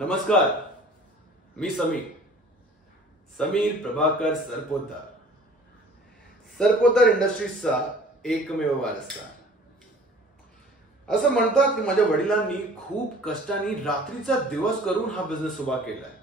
नमस्कार, मी समीर प्रभाकर सरपोतदार इंडस्ट्रीजचा एकमेव वारसदार. असं म्हणतात की माझ्या वडिलांनी खूप कष्टाने रात्रीचा दिवस करून हा बिझनेस उभा केलाय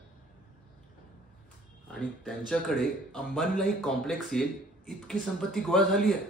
आणि त्यांच्याकडे अंबानीलाही कॉम्प्लेक्स येईल इतकी संपत्ती गोळा झाली आहे.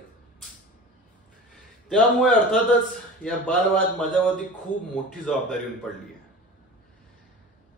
त्यामुळे अर्थातच या बालवाद माझ्यावरती खूप मोठी जबाबदारी येऊन पडली आहे.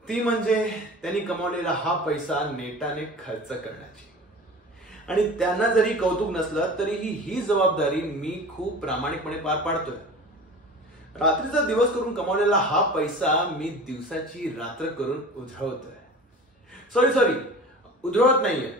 ती म्हणजे त्यांनी कमावलेला हा पैसा नेटाने खर्च करण्याची. आणि त्यांना जरी कौतुक नसलं तरीही ही जबाबदारी मी खूप प्रामाणिकपणे पार पाडतोय. रात्रीचा दिवस करून कमावलेला हा पैसा मी दिवसाची रात्र करून उधळवतोय. सॉरी उधळवत नाहीये,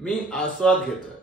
मी आस्वाद घेतोय.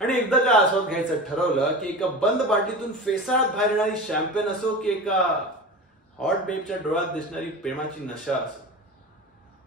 आणि एकदा का आस्वाद घ्यायचं ठरवलं की एका बंद बाटलीतून फेसाळत बाहेर येणारी शॅम्पेन असो की एका हॉट बेबच्या डोळ्यात दिसणारी प्रेमाची नशा असो,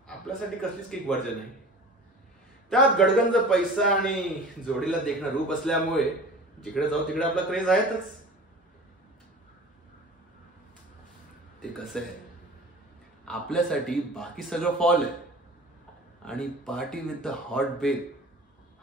आपल्यासाठी कसलीच केक वर्जन नाही. त्यात गडगंज पैसा आणि जोडीला देखणं रूप असल्यामुळे जिकडे जाऊ तिकडे आपला क्रेज आहेतच. ते कसं आहे, आपल्यासाठी बाकी सगळं फॉल आहे आणि पार्टी विथ द हॉट बेब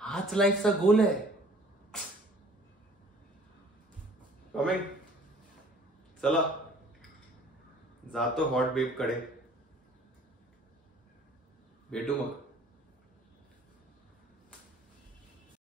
हाच लाईफचा गोल आहे. कमिंग, चला जातो हॉट बेब कडे. भेटू मग.